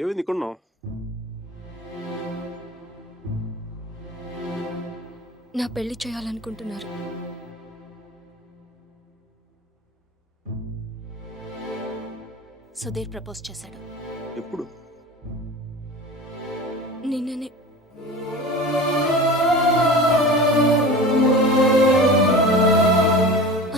ఏమైంది ఇక్కడున్నావు? నా పెళ్లి చేయాలనుకుంటున్నారు. సుధీర్ ప్రపోజ్ చేశాడు. ఎప్పుడు? నిన్ననే.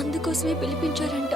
అందుకోసమే పిలిపించారంట.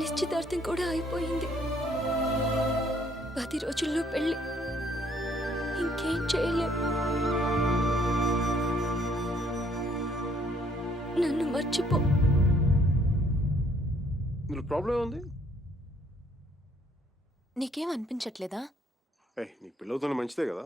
నిశ్చితార్థం కూడా అయిపోయింది. 10 రోజుల్లో పెళ్లి. ఇంకేం చేయలేం. నన్ను మర్చిపో. ఇందులో ప్రాబ్లం ఉంది? నీకేం అనిపించట్లేదా? నీ పిల్లవుతున్న మంచిదే కదా.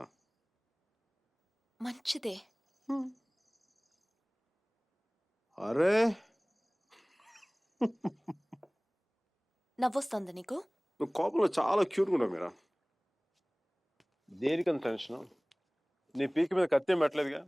మంచిదే. అరే నవ్వొస్తుందా నీకు? నువ్వు కోపంలో చాలా క్యూట్గా ఉన్నావు మీరా. దేనికంత టెన్షన్? నీ పీక మీద కత్తేం పెట్టలేదుగా.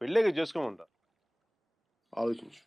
పెళ్ళేగా చేసుకోమంటా. ఆలోచించు.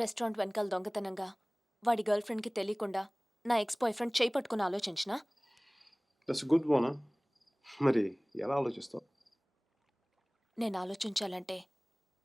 రెస్టారెంట్ వెనకాల దొంగతనంగా వాడి గర్ల్ ఫ్రెండ్కి తెలియకుండా నా ఎక్స్ బాయ్ ఫ్రెండ్ చేయి పట్టుకుని ఆలోచించినా? దట్స్ గుడ్ బోనా. మరి ఎలా ఆలోచిస్తావు? నేను ఆలోచించాలంటే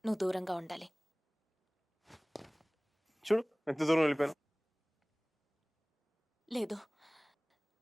నువ్వు దూరంగా ఉండాలి. చూడు ఎంత దూరం వెళ్ళిపోయాను. లేదు,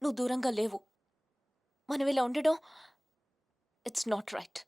నువ్వు దూరంగా లేవు. మనం ఇలా ఉండడం it's not right.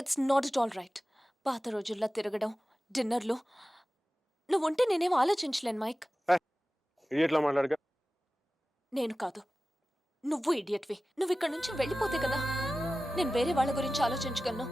It's not it all right. పాత రోజుల్లో తిరగడం, డిన్నర్లు, నువ్వు ఉంటే నేనేం ఆలోచించలేను మైక్. ఇడియట్లా మాట్లాడగా. నేను కాదు, నువ్వు ఇడియట్వి. నువ్వు ఇక్కడి నుంచి వెళ్ళిపోతే కదా నేను వేరే వాళ్ళ గురించి ఆలోచించగలను.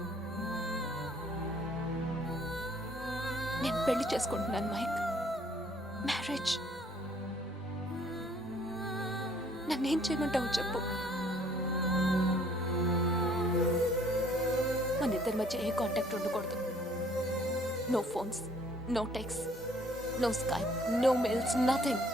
నేను పెళ్లి చేసుకుంటున్నాను మైక్. మ్యారేజ్. నన్నేం చేయమంటావు చెప్పు. మన ఇద్దరి మధ్య ఏ కాంటాక్ట్ ఉండకూడదు. No phones, no text, no Skype, no mails, nothing.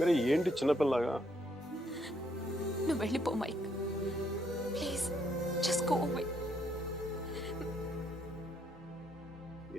మరి ఏంటి చిన్నపిల్లగా? నువ్వు వెళ్ళిపో Mike. Please just go away.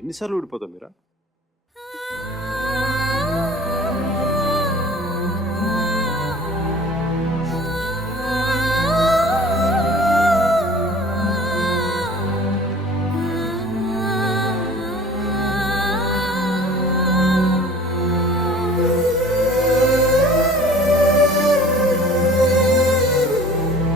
ఎన్నిసార్లు ఊడిపోతావు మీరా?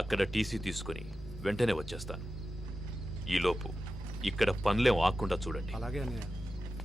అక్కడ టీసీ తీసుకుని వెంటనే వచ్చేస్తాను. ఈలోపు ఇక్కడ పనులేం ఆకుండా చూడండి. అలాగే అన్నయ్య.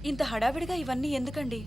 ఇంత హడావిడిగా ఇవన్నీ ఎందుకండి?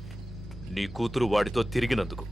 నీ కూతురు వాడితో తిరిగినందుకు.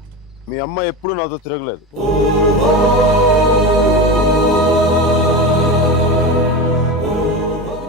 మీ అమ్మ ఎప్పుడు నాతో తిరగలేదు.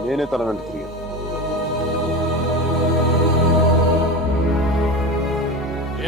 నేనే తన వెంట తిరిగాను.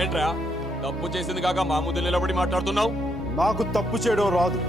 ఏంట్రా తప్పు చేసింది కాక మా ముందు నిలబడి మాట్లాడుతున్నావు? నాకు తప్పు చేయడం రాదు.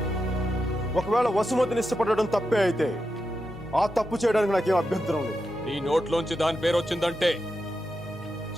ఒకవేళ వసుమతిని ఇష్టపడడం తప్పే అయితే ఆ తప్పు చేయడానికి నాకేం అభ్యంతరం లేదు. నీ నోట్లోంచి దాని పేరు వచ్చిందంటే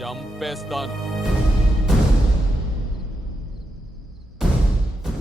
చంపేస్తాను.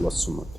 వసుమతి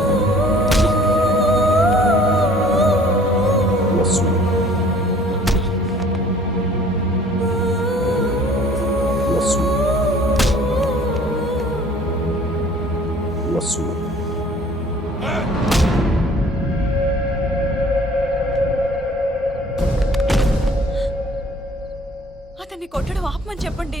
అతన్ని కొట్టడం ఆపమని చెప్పండి.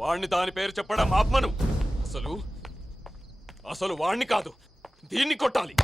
వాణ్ణి దాని పేరు చెప్పడం ఆత్మను. అసలు వాణ్ణి కాదు, దీన్ని కొట్టాలి.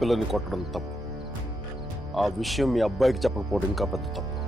ఆడపిల్లని కొట్టడం తప్పు. ఆ విషయం మీ అబ్బాయికి చెప్పకపోవడం ఇంకా పెద్ద తప్పు.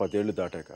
పదేళ్లు దాటాక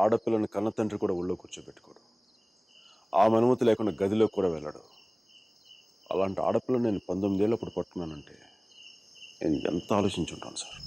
ఆడపిల్లని కన్న తండ్రి కూడా ఒళ్ళో కూర్చోబెట్టుకోడు. ఆమె అనుమతి లేకుండా గదిలోకి కూడా వెళ్ళాడు. అలాంటి ఆడపిల్లని నేను 19 ఏళ్ళప్పుడు పట్టుకున్నానంటే నేను ఎంత ఆలోచించుంటాను సార్.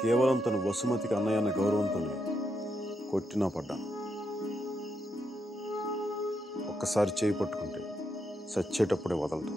కేవలం తను వసుమతికి అన్నయ్య అన్న గౌరవంతోనే కొట్టినా పడ్డాను. ఒక్కసారి చేయి పట్టుకుంటే చచ్చేటప్పుడే వదలదు.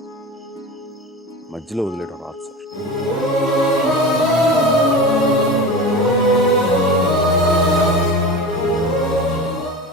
మధ్యలో వదిలేయడం రాదు సార్.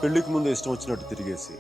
పెళ్లికి ముందు ఇష్టం వచ్చినట్టు తిరిగేసి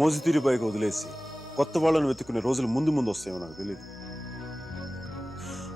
మోజుతీరి బైక్ వదిలేసి కొత్త వాళ్ళని వెతుకునే రోజులు ముందు ముందు వస్తాయో నాకు తెలియదు.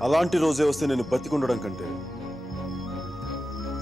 అలాంటి రోజే వస్తే నేను బతికుండడం కంటే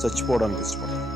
చచ్చిపోవడానికి ఇష్టపడతాను.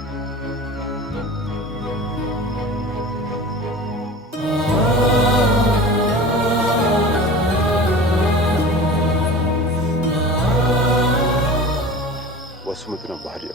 వసుమతి నా భార్య.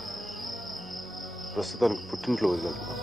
ప్రస్తుతానికి పుట్టింట్లో వదిలేస్తున్నాను.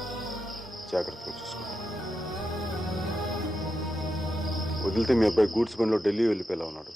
జాగ్రత్తగా చూసుకోండి. వదిలితే మీ అబ్బాయి గూడ్స్ బండిలో ఢిల్లీ వెళ్ళిపోయేలా ఉన్నాడు.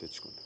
తెచ్చుకోండి.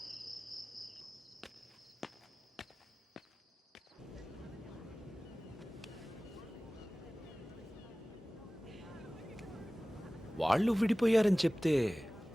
వాళ్ళు విడిపోయారని చెప్తే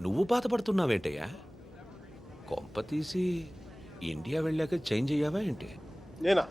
నువ్వు బాధపడుతున్నావేంటయ్యా? కొంప తీసి ఇండియా వెళ్ళాక చేంజ్ అయ్యావా ఏంటి? నేనా?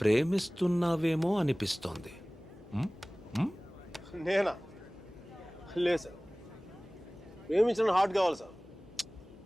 ప్రేమిస్తున్నావేమో అనిపిస్తోంది. నేనా? లేదు సార్. ప్రేమించడం హార్ట్ కావాలి సార్.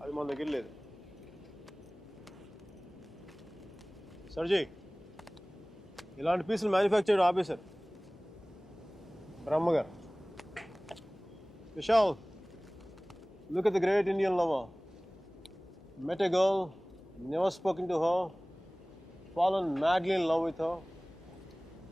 అది మన దగ్గర లేదు. సర్జీ, ఇలాంటి పీసులు మ్యానుఫ్యాక్చర్ ఆపేశారు. బ్రహ్మగారు. Vishal, look at the great Indian lover. Met a girl, never spoken to her, fallen madly in love with her,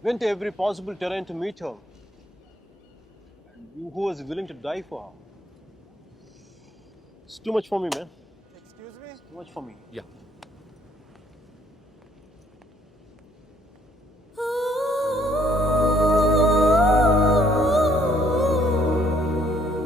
went to every possible terrain to meet her, and you who was willing to die for her. It's too much for me, man. Excuse me? It's too much for me. Yeah.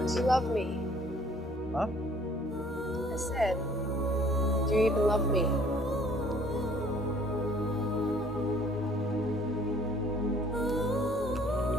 Do you love me? Huh? I said, do you even love me?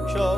Vishal.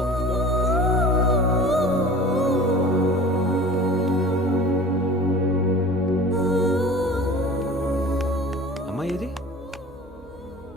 అమ్మాయి ఏది?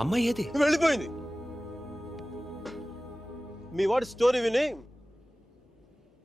అమ్మాయి ఏది? వెళ్ళిపోయింది. మీ వాడి story విని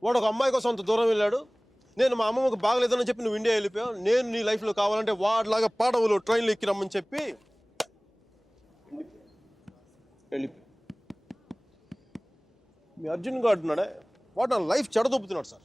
వాడు ఒక అమ్మాయి కోసం అంత దూరం వెళ్ళాడు. నేను మా అమ్మమ్మకు బాగలేదని చెప్పి నువ్వు ఇండియా వెళ్ళిపోయావు. నేను నీ లైఫ్లో కావాలంటే వాడిలాగా పాడవులు ట్రైన్లో ఎక్కి రమ్మని చెప్పి వెళ్ళిపోయి మీ అర్జున్ గారు అంటున్నాడే వాడు నా లైఫ్ చెడదొప్పుతున్నాడు సార్.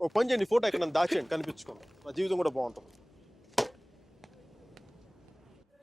ఓ పని చేయండి, ఫోటో ఎక్కడ నన్ను దాచేయండి, కనిపించుకోండి. నా జీవితం కూడా బాగుంటుంది.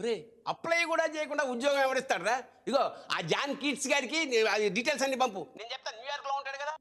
రే అప్లై కూడా చేయకుండా ఉద్యోగం ఎవరిస్తాడరా? ఇగో ఆ జాన్ కిడ్స్ గారికి డీటెయిల్స్ అన్ని పంపు. నేను చెప్తాను, న్యూయార్క్లో ఉంటాడు కదా.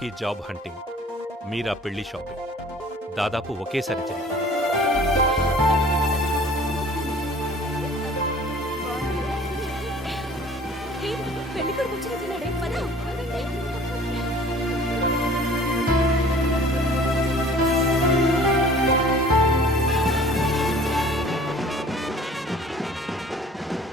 వెంకీ జాబ్ హంటింగ్, మీరా పెళ్లి షాపింగ్ దాదాపు ఒకేసారి జరిగింది. పెళ్లి కొడుకు వచ్చినట్టున్నాడే పద పదండి.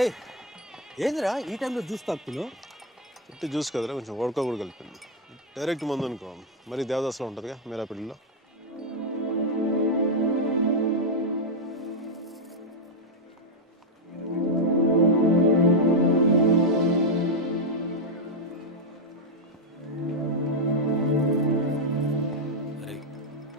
ఏయ్ ఏందిరా ఈ టైంలో జ్యూస్ తాగుతున్నావు? చెట్టు జ్యూస్ కదరా, కొంచెం వడక కూడా కలిపింది. డైరెక్ట్ మందు అనుకో, మరి దేవదాస్లో ఉంటుందిగా మీరా పెళ్ళిలో.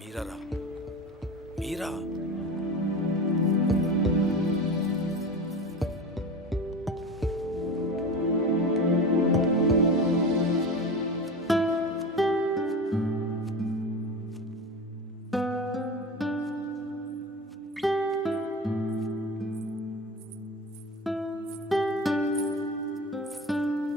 మీరా మీరా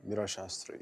మీరా శాస్త్రి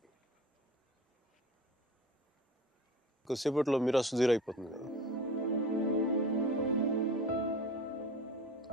కొద్దిసేపట్లో మీరా సుధీర్ అయిపోతుంది కదా.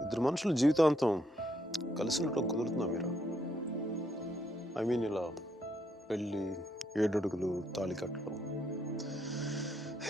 ఇద్దరు మనుషులు జీవితాంతం కలిసి ఉండటం కుదురుతుందా మీరా? ఐ మీన్ ఇలా పెళ్ళి, 7 అడుగులు, తాళి కట్టడం,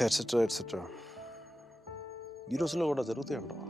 ఎట్సెట్రా ఎట్సెట్రా ఈ రోజుల్లో కూడా జరుగుతాయి అంటావా?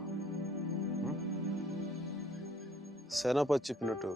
సేనాపతి చెప్పినట్టు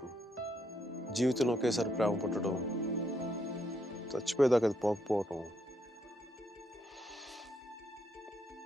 జీవితంలో ఒకేసారి ప్రేమ పుట్టడం, చచ్చిపోయేదాకా అది పోకపోవటం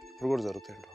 ఇప్పుడు కూడా జరుగుతాయంట.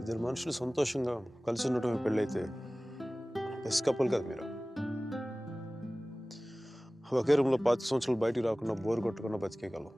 ఇద్దరు మనుషులు సంతోషంగా కలిసి ఉండటమే పెళ్ళైతే బెస్ట్ కపుల్ కదా మీరు. ఒకే రూమ్లో 5 సంవత్సరాలు బయటికి రాకుండా బోర్ కొట్టకుండా బతికేయగలం.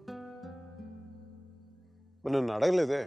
మరి నన్ను అడగలేదే,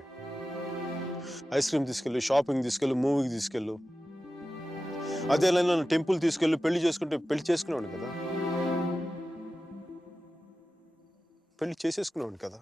ఐస్ క్రీమ్ తీసుకెళ్ళు, షాపింగ్ తీసుకెళ్ళు, మూవీకి తీసుకెళ్ళు, అదే నన్ను టెంపుల్ తీసుకెళ్ళి పెళ్లి చేసుకుంటే పెళ్లి చేసుకునేవాడు కదా, పెళ్లి చేసేసుకునేవాడు కదా.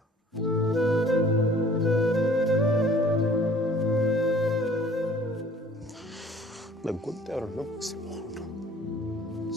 నాకు గొంతు ఎవరన్నా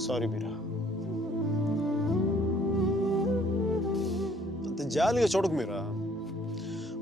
సారీ మీరా, అంత జాలిగా చూడకు మీరా.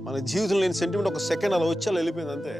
మన జీవితంలో లేని సెంటిమెంట్ ఒక సెకండ్ అలా వచ్చి అలా వెళ్ళిపోయింది అంతే.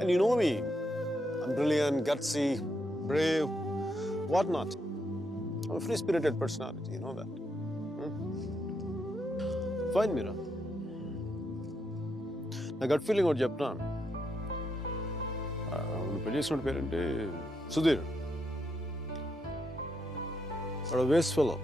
And you know me, I'm brilliant, gutsy, brave, whatnot. I'm a free-spirited personality, you know that. Fine, Meera. నా గట్ ఫీలింగ్ ఒకటి చెప్తాను. నువ్వు పెళ్లి చేసిన పేరేంటి? సుధీర్. వాడు వేస్ట్ ఫెలో,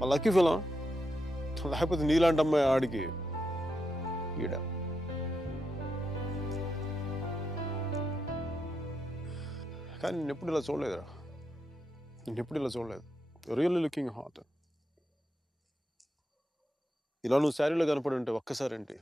మా లక్కీ ఫెలో. లేకపోతే నీలాంటి అమ్మాయి ఆడికి ఈడ. కానీ నేను ఎప్పుడు ఇలా చూడలేదురా, నేను ఎప్పుడు ఇలా చూడలేదు. Really looking hot. ఇలా నువ్వు శారీలో కనపడి ఉంటే ఒక్కసారి ఏంటి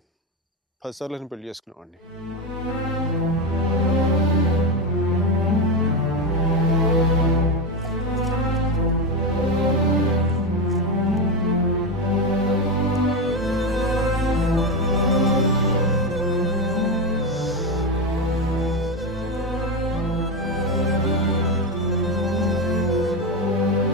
10 సార్లు నేను పెళ్లి చేసుకునేవాడిని.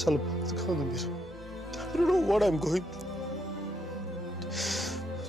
చాలా బాధగా ఉంది మీరు. I don't know what I'm going through.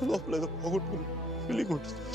లోపల ఏదో పోగొట్టుకుని ఫీలింగ్ ఉంటుంది.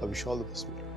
I wish you all the best, Meera.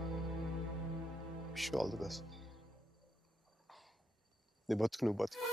Wish you all the best. నీ బతుకు నువ్వు బతుకు.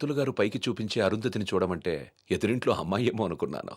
పంతులు గారు పైకి చూపించే అరుంధతిని చూడమంటే ఎదురింట్లో అమ్మాయి ఏమో అనుకున్నాను.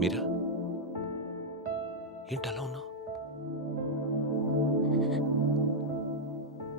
మీరా ఏంటి అలా ఉన్నావు?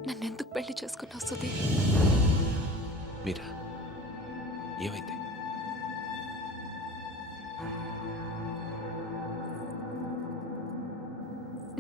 నన్నెందుకు పెళ్లి చేసుకున్నావు సుధీర్? మీరా ఏమైంది?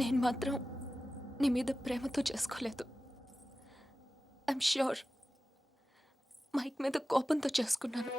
నేను మాత్రం నీ మీద ప్రేమతో చేసుకోలేదు. ఐఎమ్ ష్యూర్ మైక్ మీద కోపంతో చేసుకున్నాను.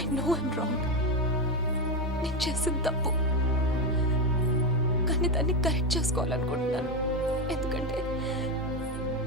I know I'm wrong. నేను చేసిన తప్పు, కానీ దాన్ని కరెక్ట్ చేసుకోవాలనుకుంటున్నాను. ఎందుకంటే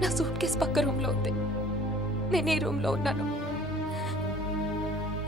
నా సూట్ కేసు పక్క రూమ్లో ఉంది, నేను ఈ రూమ్లో ఉన్నాను.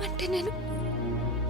అంటే నేను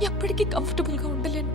ఎప్పటికీ కంఫర్టబుల్గా ఉండలేను.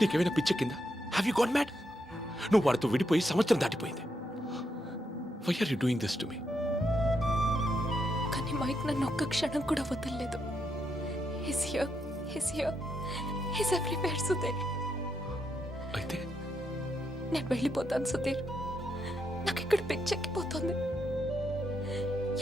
నీకేమైనా పిచ్చెక్కిందా? Have you got mad? నువ్వు వాడితో విడిపోయి సంవత్సరం దాటిపోయింది. Why are you doing this to me? కానీ మైక్ నన్ను ఒక్క క్షణం కూడా వదలలేదు. He's here. He's everywhere, Sudheer. అయితే నేను వెళ్ళిపోతాను సుధీర్. నాకు ఇక్కడ పిచ్చెక్కిపోతుంది.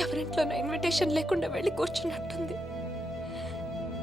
ఎవరింట్లోనో ఇన్విటేషన్ లేకుండా వెళ్ళి కూర్చున్నట్టుంది.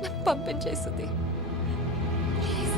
నన్ను పంపించేయి Sudheer. Please.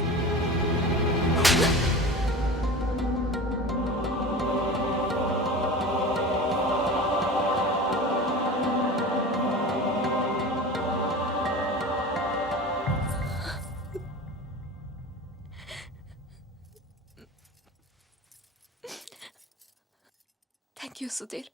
Thank you Sudheer.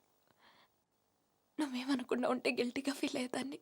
నువ్వేమనుకున్నా ఉంటే గిల్టీగా ఫీల్ అయ్యేదాన్ని.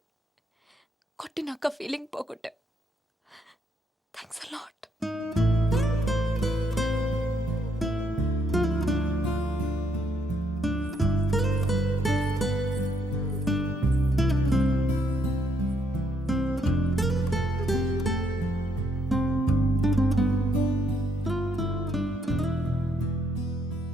కొట్టినాక ఫీలింగ్ పోగొట్టా. Thanks a lot.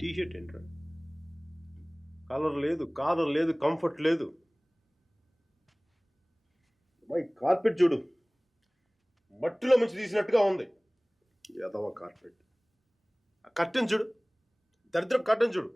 టీషర్ట్ ఏంట్రా? కలర్ లేదు, కాలర్ లేదు, కంఫర్ట్ లేదు. మై కార్పెట్ చూడు, మట్టిలో మంచి తీసినట్టుగా ఉంది. ఎదవ కార్పెట్. ఆ కర్టెన్ చూడు, దరిద్రపు కర్టెన్ చూడు,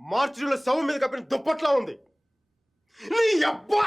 మార్చిలో శవం మీద కప్పిన దుప్పట్లా ఉంది. నీ అబ్బా!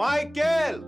మైకేల్,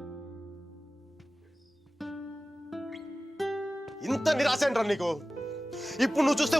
ఇంత నిరాశ ఏంట్రా నీకు? ఇప్పుడు నువ్వు చూస్తే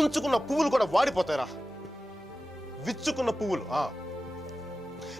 ఉంచుకున్న పువ్వులు కూడా వాడిపోతాయిరా. విచ్చుకున్న పువ్వులు.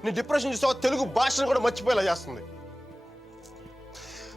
నీ డిప్రెషన్ చూస్తావా? తెలుగు భాషను కూడా మర్చిపోయేలా చేస్తుంది.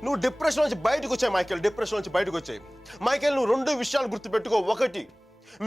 నువ్వు డిప్రెషన్ నుంచి బయటకు వచ్చాయి మైకేల్. డిప్రెషన్ నుంచి బయటకు వచ్చాయి మైకేల్. నువ్వు 2 విషయాలు గుర్తుపెట్టుకో. 1,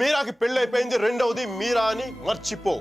మీరాకి పెళ్ళి అయిపోయింది. 2వది, మీరా అని మర్చిపో.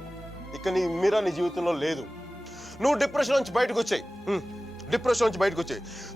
ఇక మీరా నీ జీవితంలో లేదు. నువ్వు డిప్రెషన్ నుంచి బయటకు వచ్చాయి.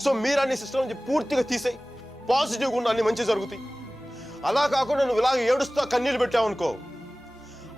సో మీరా నీ సిస్టమ్ నుంచి పూర్తిగా తీసేయి. పాజిటివ్గా ఉన్న అన్ని మంచి జరుగుతాయి. అలా కాకుండా నువ్వు ఇలాగ ఏడుస్తా కన్నీళ్ళు పెట్టావు అనుకో,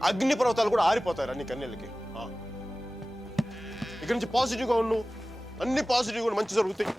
అగ్ని పర్వతాలు కూడా ఆరిపోతాయి నీ కన్నీళ్ళకి. ఇక నుంచి పాజిటివ్గా ఉన్నావు, అన్ని పాజిటివ్గా మంచి జరుగుతాయి.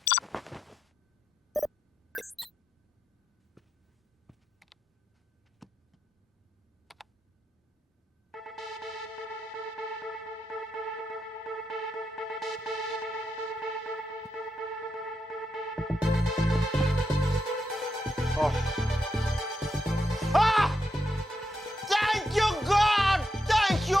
Thank you, God! Thank you!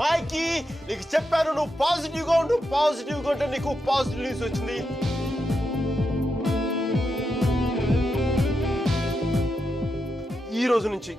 మైకీ, నీకు చెప్పాను నువ్వు పాజిటివ్గా ఉండు. పాజిటివ్గా ఉంటే నీకు పాజిటివ్ న్యూస్ వచ్చింది. ఈ రోజు నుంచి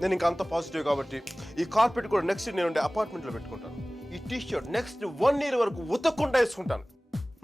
నేను ఇంకా అంత పాజిటివ్ కాబట్టి ఈ కార్పెట్ కూడా నెక్స్ట్ నేను ఉండే అపార్ట్మెంట్లో పెట్టుకుంటాను. ఈ టీషర్ట్ నెక్స్ట్ 1 year వరకు ఉతక్కుండా వేసుకుంటాను.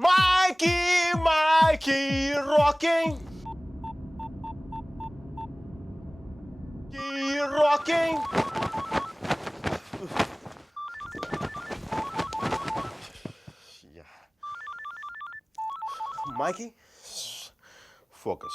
Mikey rocking. Yeah. Mikey, focus.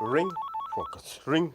Ring, focus. Ring.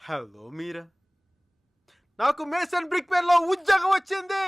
Hello Meera, నాకు మేసన్ బ్రిక్ పెన్లో ఉద్యోగం వచ్చింది.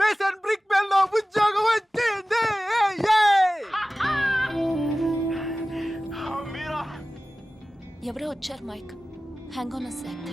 మేసన్ బ్రిక్ పెన్లో ఉద్యోగం వచ్చింది. మీరా, ఎవరో వచ్చారు Mike. Hang on a sec.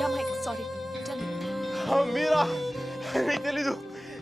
Yeah Mike, sorry. Tell me. Meera, మీకు తెలీదు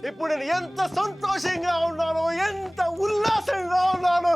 ఇప్పుడు నేను ఎంత సంతోషంగా ఉన్నానో, ఎంత ఉల్లాసంగా ఉన్నానో.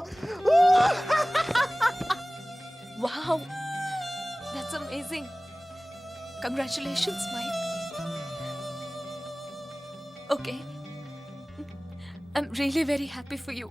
Wow, that's amazing. Congratulations Mike. Okay, I'm really very happy for you.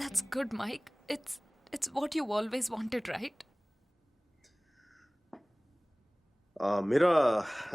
That's good, Mike. It's what you always wanted, right? Meera,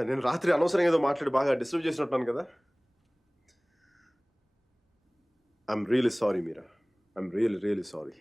నేను రాత్రి అనవసరంగా ఏదో మాట్లాడి బాగా డిస్టర్బ్ చేసినట్టున్నాను కదా. I'm really sorry Meera. I'm really sorry.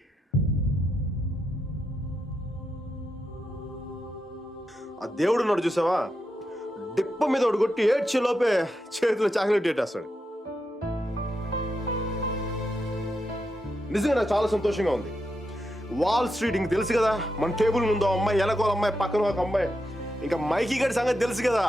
ఆ దేవుడు ఉన్నాడు చూసావా, డిప్ప మీద ఒకటి కొట్టి ఏడ్చే లోపే చేతిలో చాక్లెట్ పెట్టేస్తాడు. నిజంగా నాకు చాలా సంతోషంగా ఉంది. వాల్ స్ట్రీట్ ఇంక తెలుసు కదా, మన టేబుల్ ముందు అమ్మాయి, ఎలకో అమ్మాయి, పక్కన ఒక అమ్మాయి, ఇంకా మైకీ గడి సంగతి తెలుసు కదా.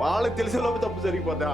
వాళ్ళకి తెలిసే లోపు తప్పు జరిగిపోద్దా.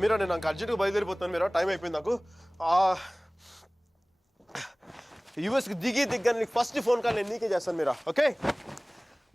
మీరా, నేను నాకు అర్జెంట్గా బయలుదేరిపోతున్నాను. మీరా, టైం అయిపోయింది నాకు. యూఎస్కి దిగ్గా నీకు ఫస్ట్ ఫోన్ కాల్ నేను నీకే చేస్తాను Meera. Okay,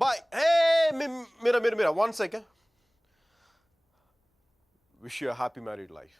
bye. Hey Meera, 1 second. Wish you a happy married life.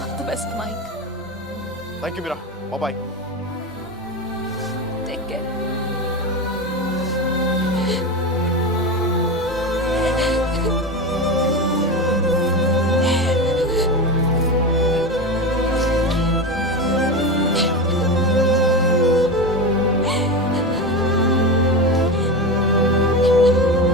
All the best, Mike. Thank you, Mira. Bye-bye. Take care.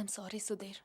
I'm sorry, Sudhir.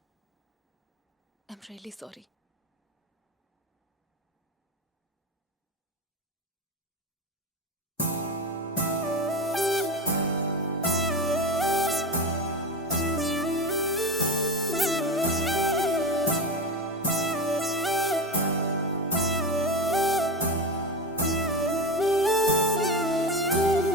I'm really sorry.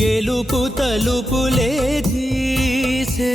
గెలుపు తలుపులే తీసే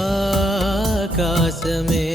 ఆకాశమే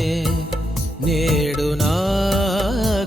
నేడు నా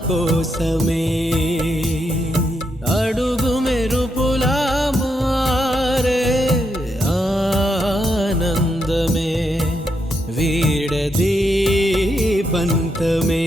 కోసమే అడుగు మెరుపులా మారే ఆనందమే వీడది పంతమే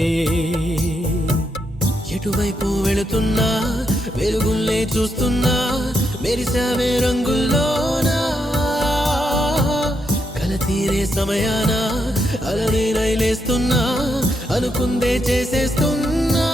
ఎటువైపు వెళుతున్నా వెలుగుల్లే చూస్తున్నా మెరిసావే రంగుల్లోనా కల తీరే సమయాన అలనే రైలేస్తున్నా అనుకుందే చేసేస్తున్నా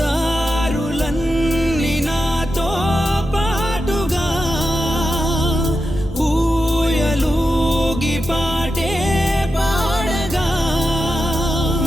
దారులన్నీ నాతో పాటుగా ఊయలూగి పాటే పాడగా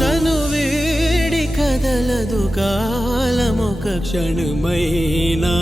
నన్ను వీడి కదలదు కాలమొక క్షణమైనా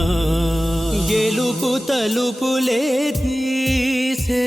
గెలుపు తలుపులే తీసే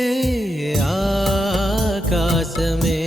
ఆకాశమే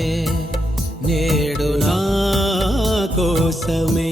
నేడు నా కోసమే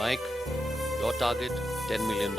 Mike, your target $10 million.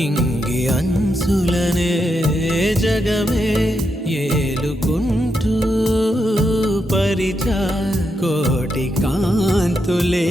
నింగి అంచులనే జగమే ఏలుకుంటూ పరిచా కోటి కాంతులే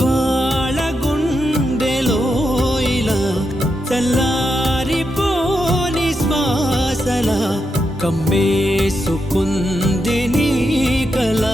వాళ్ళ గుండెలో ఇలా చల్లారిపోని శ్వాసల కమ్మేసుకుంది నీ కల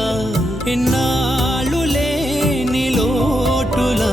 ఇన్నాళ్ళు లేని లోటులా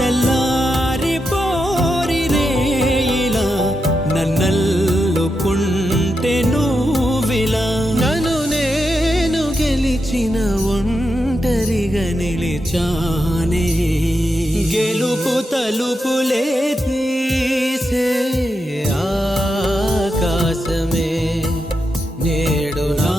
తెల్లారిపోరి రేయిలా నన్నల్లుకుంటే నువ్విలా నన్ను నేను గెలిచిన ఒంటరిగా నిలిచానే గెలుపు తలుపులే తీసే ఆకాశమే నేడు నా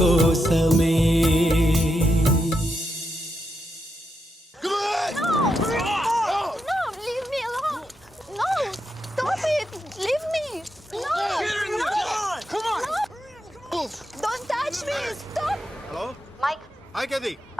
కోసమే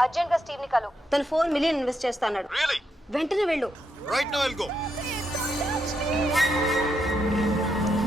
అర్జెంట్ గా స్టీవ్ ని కలు. తను 4 మిలియన్ ఇన్వెస్ట్ చేస్తాడు. వెంటనే వెళ్ళు. Right now I'll go.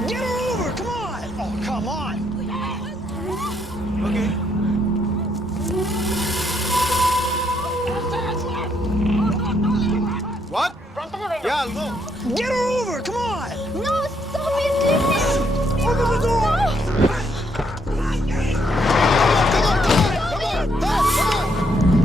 Get over! Come on! Oh, come on! Okay. What? వెంటనే వెళ్ళు. Yeah, I'll go. Get her over! Come on! No, stop me, leave me. Open the door!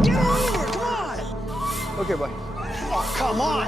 Get her over! Come on! Okay, bye. Oh, come on!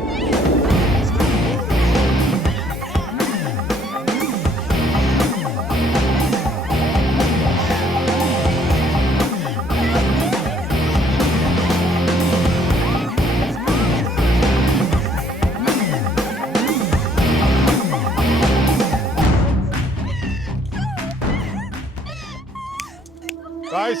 Guys,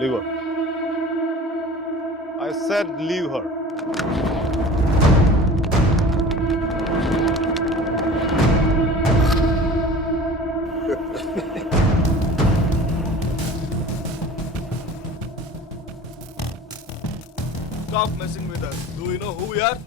leave her. I said leave her. Stop messing with us. Do you know who we are?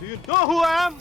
Do you know who I am?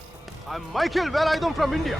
I'm Michael Velayudham from India.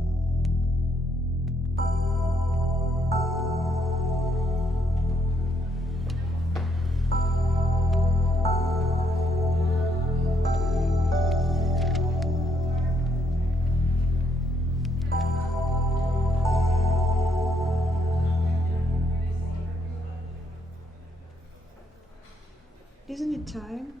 Isn't it time?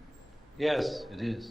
Yes, it is.